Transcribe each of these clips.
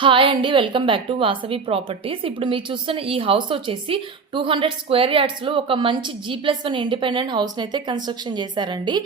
Hi అండి, welcome back to Vasavi properties. ఇప్పుడు మీరు చూస్తున్న ఈ హౌస్ వచ్చేసి 200 స్క్వేర్ యార్డ్స్లో ఒక మంచి G+1 ఇండిపెండెంట్ హౌస్ని అయితే కన్స్ట్రక్షన్ చేశారండి.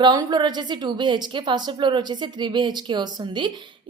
గ్రౌండ్ ఫ్లోర్ వచ్చేసి 2 BHK, ఫస్ట్ ఫ్లోర్ వచ్చేసి 3 BHK వస్తుంది.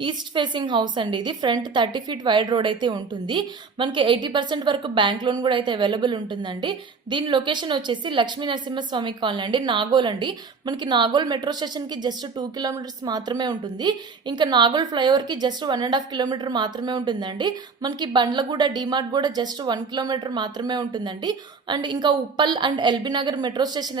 ఈస్ట్ ఫేసింగ్ హౌస్ అండి ఇది. ఫ్రంట్ 30 feet వైడ్ రోడ్ అయితే ఉంటుంది. మనకి 80% వరకు బ్యాంక్ లోన్ కూడా అయితే అవైలబుల్ ఉంటుందండి. దీని లొకేషన్ వచ్చేసి లక్ష్మీ నరసింహస్వామి కాలనీ అండి, నాగోల్ అండి. మనకి నాగోల్ మెట్రో స్టేషన్కి జస్ట్ 2 kilometers మాత్రమే ఉంటుంది. ఇంకా నాగోల్ ఫ్లైఓవర్కి జస్ట్ 1.5 kilometers మాత్రమే ఉంటుందండి. మనకి బండ్లగూడ డిమార్ట్ కూడా జస్ట్ 1 kilometer మాత్రమే ఉంటుందండి. అండ్ ఇంకా Uppal and LB Nagar metro station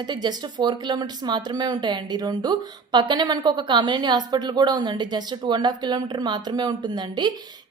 అయితే జస్ట్ 4 kilometers మాత్రమే ఉంటాయండి రెండు. పక్కనే మనకు ఒక కామినేని హాస్పిటల్ కూడా ఉందండి, జస్ట్ 2.5 kilometers మాత్రమే ఉంటుందండి.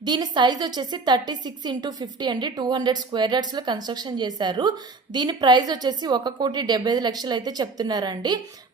దీని సైజ్ వచ్చేసి 36x50 అండి. 200 స్క్వేర్ యార్డ్స్లో కన్స్ట్రక్షన్ చేశారు. దీని ప్రైస్ వచ్చేసి 1,75,00,000 అయితే చెప్తున్నారండి.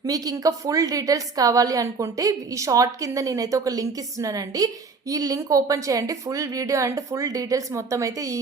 మీకు ఇంకా ఫుల్ డీటెయిల్స్ కావాలి అనుకుంటే ఈ షార్ట్ కింద నేనైతే ఒక లింక్ ఇస్తున్నానండి. ఈ లింక్ ఓపెన్ చేయండి. Full video and full details మొత్తం అయితే ఈ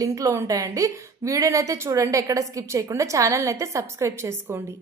లింక్లో ఉంటాయండి. వీడియోని అయితే చూడండి, ఎక్కడ స్కిప్ చేయకుండా. ఛానల్ని అయితే సబ్స్క్రైబ్ చేసుకోండి.